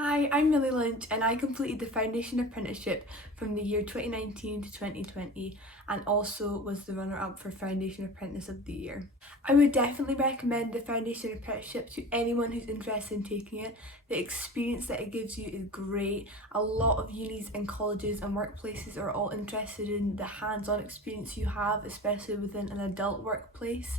Hi, I'm Millie Lynch and I completed the Foundation Apprenticeship from the year 2019 to 2020 and also was the runner-up for Foundation Apprentice of the Year. I would definitely recommend the Foundation Apprenticeship to anyone who's interested in taking it. The experience that it gives you is great. A lot of unis and colleges and workplaces are all interested in the hands-on experience you have, especially within an adult workplace.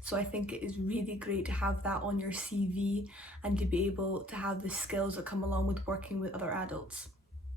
So I think it is really great to have that on your CV and to be able to have the skills that come along with working with other adults.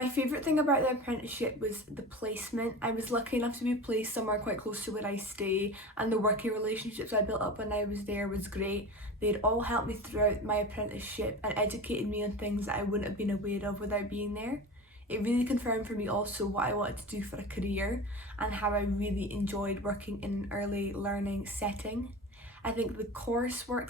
My favourite thing about the apprenticeship was the placement. I was lucky enough to be placed somewhere quite close to where I stay, and the working relationships I built up when I was there was great. They'd all helped me throughout my apprenticeship and educated me on things that I wouldn't have been aware of without being there. It really confirmed for me also what I wanted to do for a career and how I really enjoyed working in an early learning setting. I think the coursework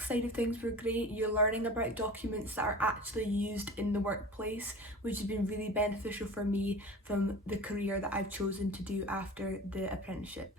side of things were great. You're learning about documents that are actually used in the workplace, which has been really beneficial for me from the career that I've chosen to do after the apprenticeship.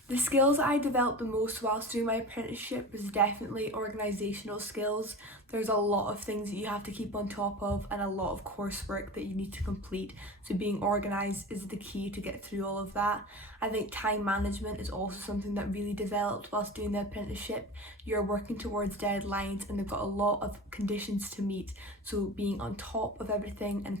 The skills that I developed the most whilst doing my apprenticeship was definitely organisational skills. There's a lot of things that you have to keep on top of and a lot of coursework that you need to complete. So being organised is the key to get through all of that. I think time management is also something that really developed whilst doing the apprenticeship. You're working towards deadlines and they've got a lot of conditions to meet. So being on top of everything and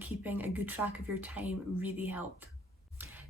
keeping a good track of your time really helped.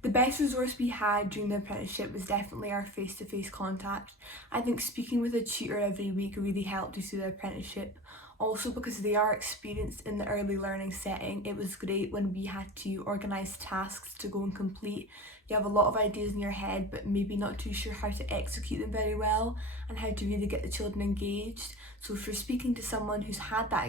The best resource we had during the apprenticeship was definitely our face-to-face contact. I think speaking with a tutor every week really helped us through the apprenticeship. Also because they are experienced in the early learning setting, it was great when we had to organise tasks to go and complete. You have a lot of ideas in your head but maybe not too sure how to execute them very well and how to really get the children engaged. So for speaking to someone who's had that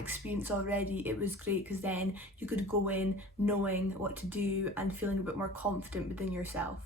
experience already, it was great because then you could go in knowing what to do and feeling a bit more confident within yourself.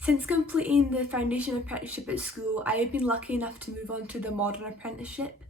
Since completing the foundation apprenticeship at school, I have been lucky enough to move on to the modern apprenticeship.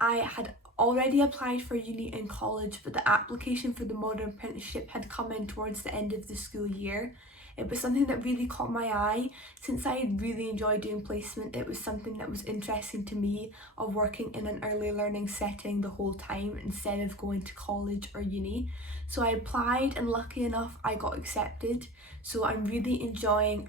I had already applied for uni and college, but the application for the modern apprenticeship had come in towards the end of the school year. It was something that really caught my eye. Since I had really enjoyed doing placement, it was something that was interesting to me, of working in an early learning setting the whole time instead of going to college or uni. So I applied and lucky enough I got accepted. So I'm really enjoying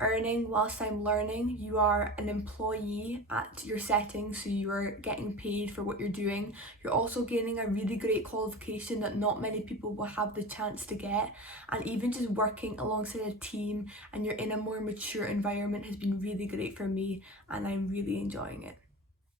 earning whilst I'm learning. You are an employee at your setting, so you are getting paid for what you're doing. You're also gaining a really great qualification that not many people will have the chance to get, and even just working alongside a team and you're in a more mature environment has been really great for me and I'm really enjoying it.